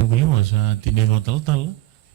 Nunggu sa tini tal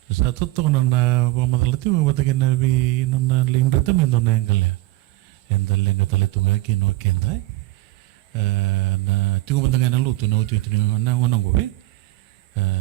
sa tutto nonna pamatalati mabatakin na bi nonna limrata mendona engkal ya endal lenga taletunga kino kendai na tingo bantangan na luto na uti na ngonang gobe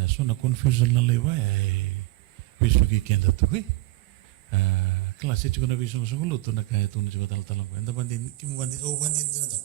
so na confusion na lewa visu ki kenda tu kelas itu kena visu so luto na kaya tu juga tal-talang ko enda bandin kim bandin bandin dinata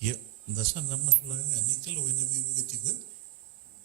ya dasar nama sulanga ni kalau ena bi bugati ko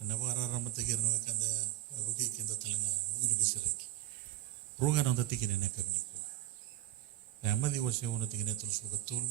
na wara ramata gerno kanda bugi kenda talanga bugi bisareki ruga na tatikine na kabni ko amadi wase ona tikine terus betul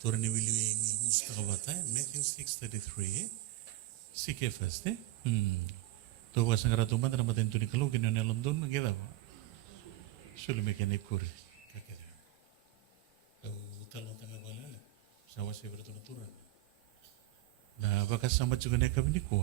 turni wili musta kabata Matthew 6:33 sike first to wasangara tumba na maten tuni kalau kini na London ngeda ba sulu mekane kur kakere talon tanga bala sawa se berturan na bakas sama juga ne kabini ko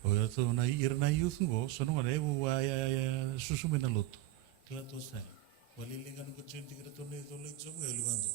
o to na irna youth ngo sono ngare wa ya susu mena loto kala to sai walilingan ko chen tigre to ne to le jogo elwando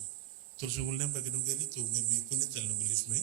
terus ulem bagi nunggali to ngemi kune tal nunggalis me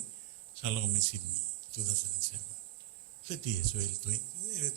sala ko me Sydney 2007 30 years old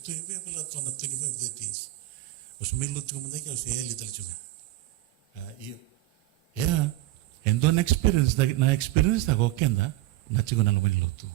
to be pala to na 25 30 years os me lutu mo dai ka os eli tal juga ya endon experience na experience ta ko kenda na chigo na lumani lotu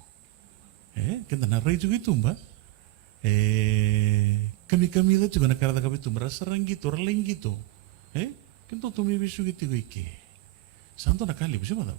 kenda na rei juga itu mbak kami itu juga na karada kami itu merasa gitu orang gitu kento tumi bisu gitu ike santo na kali bisa mana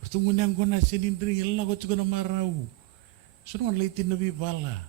bertunggu yang gua nasi nindri lah gua juga na marau sudah ngeliatin nabi bala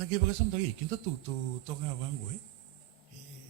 nagi bagas sam tadi kita tuh ngabang gue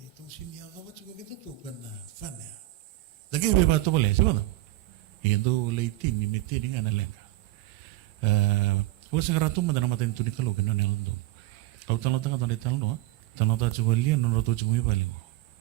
itu sini apa juga kita tuh karena fan ya lagi bebas tuh boleh siapa tuh itu leitin ni meti dengan alenga wasa ngaratu madana mata itu ni kalau kena nelondom kau tanah tengah tanah tanah tak cukup lian nol tu cukup paling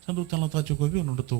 sandu tanah tak cukup biar nol tu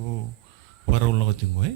warau lagu tinggu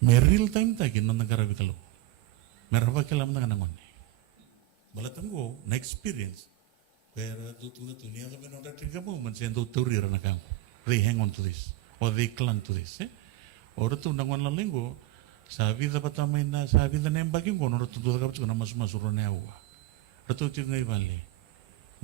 meril time tak kena negara bikalu merapa kelam dengan angon bala tanggo na experience kaya tu ni ada benar ada tiga moment sendu turi rana kang they hang on to this or they cling to this Ora tu nangon lalengo sa vida patamay na sa vida na embagin ko ora tu ka putsko na mas urone awa rato ti ngai vale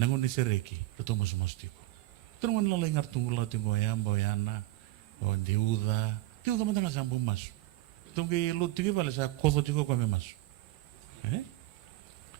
nangon ni sereki rato mas tiko nangon lalengar tungula tingo ayamba yana o diuda matanga sambu mas tungi lu tigi vale sa kodo tiko ko me mas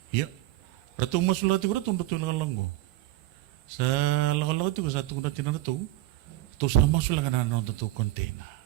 ya rato mas lu tiko rato tu lalengo sa lalengo tiko sa tungna tinana tu sama sulangana non tu container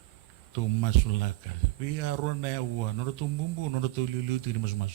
tu masulaka via rona wa no tu bumbu no tu liu tu mas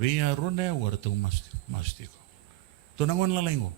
via rona wa tu mastiko to nangon lalengo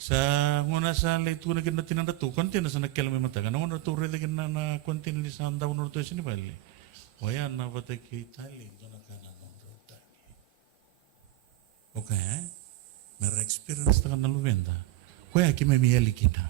sa ngona sa le tu na kinna tinanda tu kontina sa nakelme mata kana ngona tu rede kinna na kontin li sanda no tu sini bali waya na bata ki tali to na kana no rotani okay mer experience ta kana luvenda koya ki me mieli kita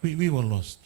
we were lost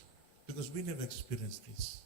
because we never experienced this.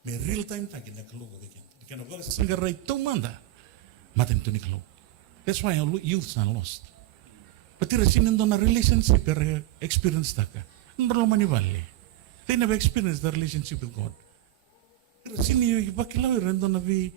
Me real time tagi na kalu weekend. Because of course, singa right to manda. Matem tu ni kalu. That's why our youths are lost. But there is in a relationship experience taka. Ndro mani vale. They never experienced the relationship with God. There is in you bakilaw rendo na vi.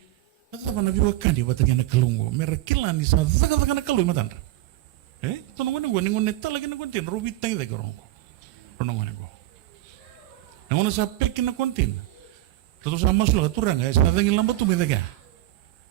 Atapa na vi wakandi watagi na kalungo. Mera kila ni sa zaga na kalu matandra. Tono ngon lagi na kontin rubi tangi da gorongo. Tono ngone Nangono sa pekin na kontin. Tato sa maslo katurang sa dangin lambat tu medega.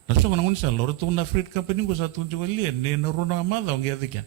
Naso nangon sa lor tu na freight company ko sa tu juga lien ne na rona amada ong yadikan.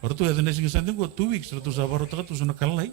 Or tu yadene sing santin ko 2 weeks tu sa baro ta tu sa nakalai.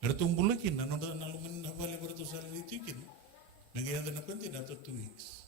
Er tu mbulakin na noda na lumen na vale baro tu sa litikin. Nangyaya na kontin after 2 weeks.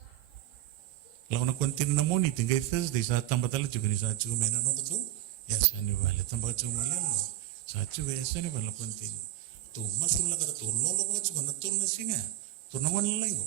Lawan na kontin na moni tingay Thursday sa tambatala juga ni sa juga mena noda tu. Yes ani vale tambat juga malen lo. Sa juga yes ani vale kontin. Tu masulah kata tu lolo baca mana tu nasinya tu nawan laingo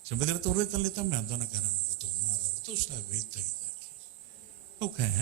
sebenarnya tu reta leta meanto na kanan tu marah tu sabi taki okay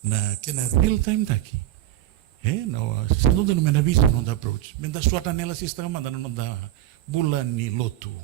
na kena real time taki no satu tu mena bisa nonda approach menda suatu nela sistem mana nonda bulan ni lotu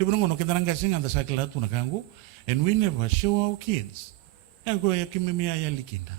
ibu ngono kita nanggasin anda sakla tu nakangu and we never show our kids go ya kimi ya likinda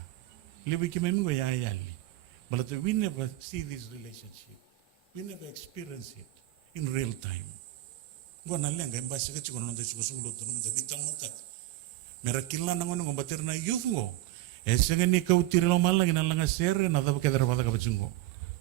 libi kimi go ya yali. But we never see this relationship. We never experience it in real time. Gua nalenga embasi ke chikono nonte chikosulu tu nonte vitang nontak. Merakila nangono ngombatir na youth ngo. Esenge ni kau tiri lo malang ina langa sere na dapat kedera pada kapacungo.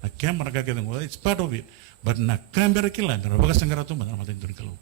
Na kamera kakedengo, it's part of it. But na kamera kila ngara baga sangara tu mana matin tu kalau.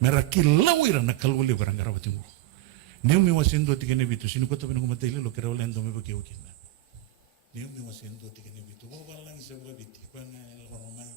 Merakila wira na kalau le barang ngara pacungo. Neu mi wasindo tikene bitu sinu kota pinu kumatili lo kera olendo me bagi okina. Neu mi wasindo tikene bitu. Wo balang isa baga biti. Kwa nga eloromai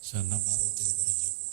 sana marote bara lego.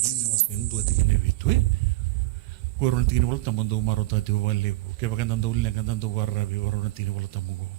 Neu mi wasindo tikene bitu Kuron tini wala tamundo marota ti wale ke bakan tando ulle kan tando warra bi waron tini wala tamugo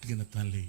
tigina tali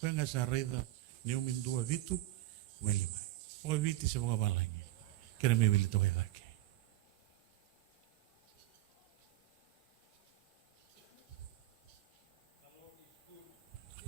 ko nga sa reda neu min dua vitu wali mai o viti se boga balangi kera me vili to edake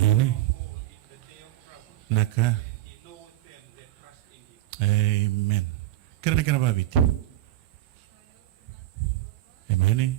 ini naka amen kera kena babiti Amen.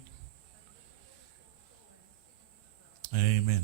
Amen.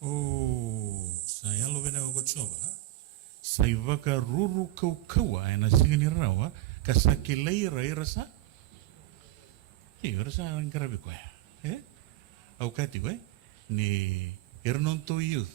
Oh, saya lo bena ko coba. Saya vaka ruru kau kawa ena singani rawa kasakilai rai rasa. Rasa angkara biko ya. Au kati we ni Irnonto youth.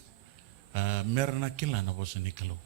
Merana kila na bosa ni kalau.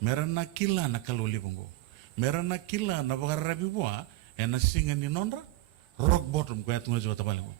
Merana kila na kalau libongo. Merana kila na bakarabi boa. Ena singa ni nonra rock bottom ko atunga jota palingo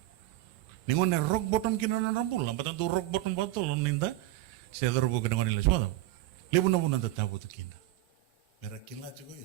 ningon rock bottom kina nonra bulla patan tu rock bottom botol ninda se dorbo kena ngoni le soda lebu na bunanda tabu tu kina mera kila chigo ya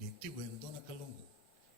ni tigo endona kalongo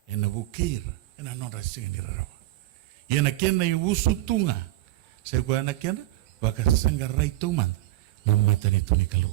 ena bukir ena nonra singa ni rawa yena kena yusu tunga se ko ena kena baka sanga raitu man namata ni tuni kalu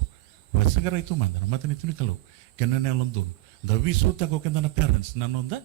baka sanga raitu man namata ni tuni kalu kena ne london da visuta ko kenda na parents na nonda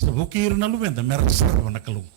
sabukir na lubenda merasar na kalung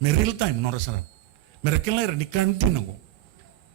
me real time no rasar merekelair ni kantin ngo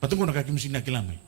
patungo na kakim sina kilamai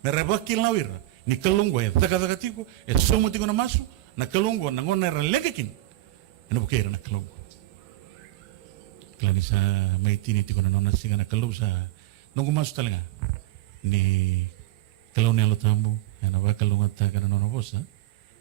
mereba kilawir ni kalung go taka tiko somo tiko na masu na kalung go na ngona legekin eno bukir na kalung klani sa maitini tiko na nona singa na kalung sa nunggu masu talenga ni kalau ni alo tambu, yang apa kalau ngata kana nono bosa,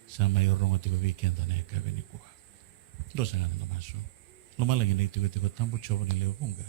sama yorong ati weekend ane kabini kuah. Dosa kan ando masuk. Lama lagi nih tiga tambu coba ni leo punga.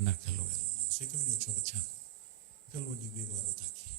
Nak kalau elo, saya kabini coba can. Kalau ni bego arotaki,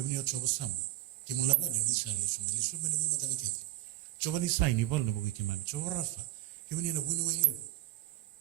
kabini coba sama. Timulaga ni nisa lisuma ni bego taka kete. Coba ni sai ni bol ni buki kimami. Coba Rafa, kabini na bunu wale.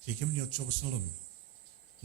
Saya kabini coba salom.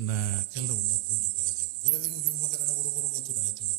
Na kalau na bunu bagade. Bagade mungkin bagade na boro-boro gatu na itu na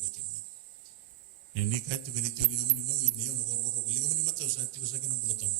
ini kati ko nito linga muni mawi ne ono boro linga muni mata sa ati ko sa kinang bulo tawo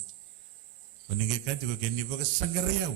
Paningi kati ko keni baga sangarayau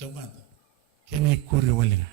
tamata keni kuri walinga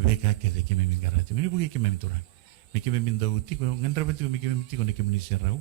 veka kete keme mingarati ini buki keme minturang mikime mindauti ko ngandrabati ko mikime miti ko nekeme nisirau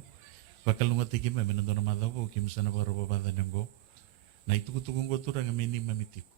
bakal lungati keme menandona madau ko kim sana baro babada nengo na itu kutukungo turang meni mamiti ko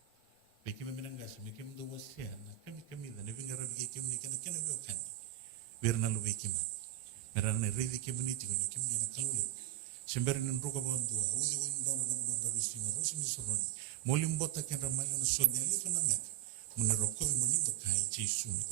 mikime minangas mikime do wasia na kami da ne vingarabi keme nikana kena biokan Birna lu bekima, merana redi kemuniti kuni kemuni na kalule. Sembari nunruka bantua, uli win dona na bisima rosi ni soroni. Molim bota kena mali na soni alifa na meka. Muni rokoi monindo kai chisu ni